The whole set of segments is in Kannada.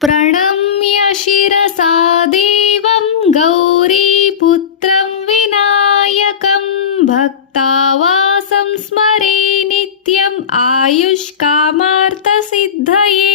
ಪ್ರಣಮ್ಯ ಶಿರಸಾ ದೇವಂ ಗೌರೀಪುತ್ರಂ ವಿನಾಯಕಂ ಭಕ್ತಾವಾಸಂ ಸ್ಮರೇ ನಿತ್ಯಂ ಆಯುಷ್ಕಾಮಾರ್ಥ ಸಿದ್ಧಯೇ.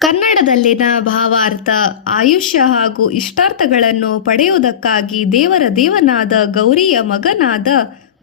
ಕನ್ನಡದಲ್ಲಿನ ಭಾವಾರ್ಥ: ಆಯುಷ್ಯ ಹಾಗೂ ಇಷ್ಟಾರ್ಥಗಳನ್ನು ಪಡೆಯುವುದಕ್ಕಾಗಿ ದೇವರ ದೇವನಾದ ಗೌರಿಯ ಮಗನಾದ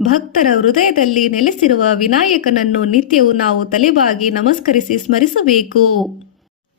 ಭಕ್ತರ ಹೃದಯದಲ್ಲಿ ನೆಲೆಸಿರುವ ವಿನಾಯಕನನ್ನು ನಿತ್ಯವೂ ನಾವು ತಲೆಬಾಗಿ ನಮಸ್ಕರಿಸಿ ಸ್ಮರಿಸಬೇಕು.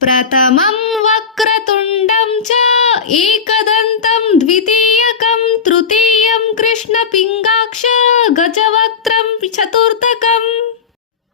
ಪ್ರಥಮಂ ವಕ್ರತುಂಡಂ ಚ ಏಕದಂತಂ ದ್ವಿತೀಯಕಂ ತೃತೀಯಂ ಕೃಷ್ಣ ಪಿಂಗಾಕ್ಷ ಗಜವಕ್ತ್ರಂ ಚತುರ್ಥಕಂ.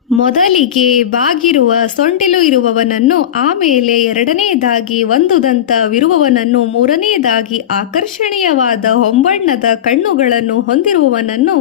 ಮೊದಲಿಗೆ ಬಾಗಿರುವ ಸೊಂಡಿಲು ಇರುವವನನ್ನು, ಆಮೇಲೆ ಎರಡನೆಯದಾಗಿ ಒಂದು ದಂತವಿರುವವನನ್ನು, ಮೂರನೆಯದಾಗಿ ಆಕರ್ಷಣೀಯವಾದ ಹೊಂಬಣ್ಣದ ಕಣ್ಣುಗಳನ್ನು ಹೊಂದಿರುವವನನ್ನು,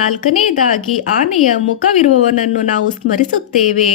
ನಾಲ್ಕನೆಯದಾಗಿ ಆನೆಯ ಮುಖವಿರುವವನನ್ನು ನಾವು ಸ್ಮರಿಸುತ್ತೇವೆ.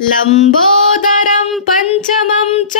ಲಂಬೋದರಂ ಪಂಚಮಂ ಚ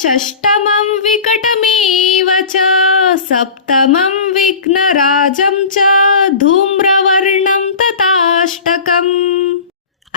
ಷಷ್ಠಮಂ ವಿಕಟಮೇವ ಚ ಸಪ್ತಮಂ ವಿಘ್ನರಾಜಂ ಚ ಧೂಮ್ರವರ್ಣಂ ತಥಾಷ್ಟಕಂ.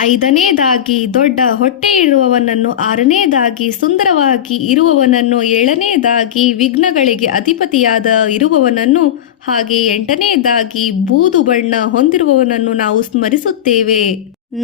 ಐದನೆಯದಾಗಿ ದೊಡ್ಡ ಹೊಟ್ಟೆ ಇರುವವನನ್ನು, ಆರನೆಯದಾಗಿ ಸುಂದರವಾಗಿ ಇರುವವನನ್ನು, ಏಳನೆಯದಾಗಿ ವಿಘ್ನಗಳಿಗೆ ಅಧಿಪತಿಯಾದ ಇರುವವನನ್ನು, ಹಾಗೆ ಎಂಟನೆಯದಾಗಿ ಬೂದು ಬಣ್ಣ ಹೊಂದಿರುವವನನ್ನು ನಾವು ಸ್ಮರಿಸುತ್ತೇವೆ.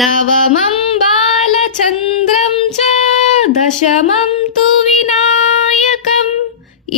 ನವಮಂ ಬಾಲಚಂದ್ರಂ ಚ ದಶಮಂ ತು ವಿನಾಯಕಂ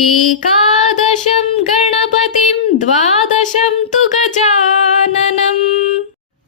ಏಕಾದಶಂ ಗಣಪತಿಂ ದ್ವಾದಶಂ ತು ಗಜಾನನಂ.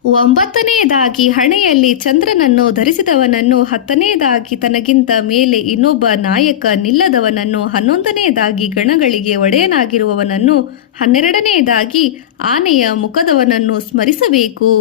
ಒಂಬತ್ತನೆಯದಾಗಿ ಹಣೆಯಲ್ಲಿ ಚಂದ್ರನನ್ನು ಧರಿಸಿದವನನ್ನು, ಹತ್ತನೆಯದಾಗಿ ತನಗಿಂತ ಮೇಲೆ ಇನ್ನೊಬ್ಬ ನಾಯಕ ನಿಲ್ಲದವನನ್ನು, ಹನ್ನೊಂದನೆಯದಾಗಿ ಗಣಗಳಿಗೆ ಒಡೆಯನಾಗಿರುವವನನ್ನು, ಹನ್ನೆರಡನೆಯದಾಗಿ ಆನೆಯ ಮುಖದವನನ್ನು ಸ್ಮರಿಸಬೇಕು.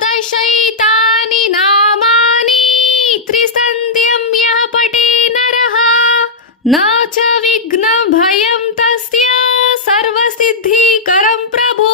ದ್ವಾದಶೈತಾನಿ ನಾಮಾನಿ ತ್ರಿಸಂಧ್ಯಂ ಯಃ ಪಠೇ ನರಃ ನ ಚ ವಿಘ್ನ ಭಯಂ ತಸ್ಯ ಸರ್ವಸಿದ್ಧಿಕರಂ ಪ್ರಭೋ.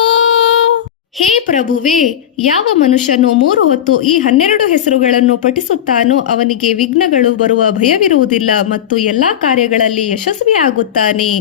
ಹೇ ಪ್ರಭುವೇ, ಯಾವ ಮನುಷ್ಯನು 3 ಹೊತ್ತು ಈ 12 ಹೆಸರುಗಳನ್ನು ಪಠಿಸುತ್ತಾನೋ ಅವನಿಗೆ ವಿಘ್ನಗಳು ಬರುವ ಭಯವಿರುವುದಿಲ್ಲ ಮತ್ತು ಎಲ್ಲಾ ಕಾರ್ಯಗಳಲ್ಲಿ ಯಶಸ್ವಿಯಾಗುತ್ತಾನೆ.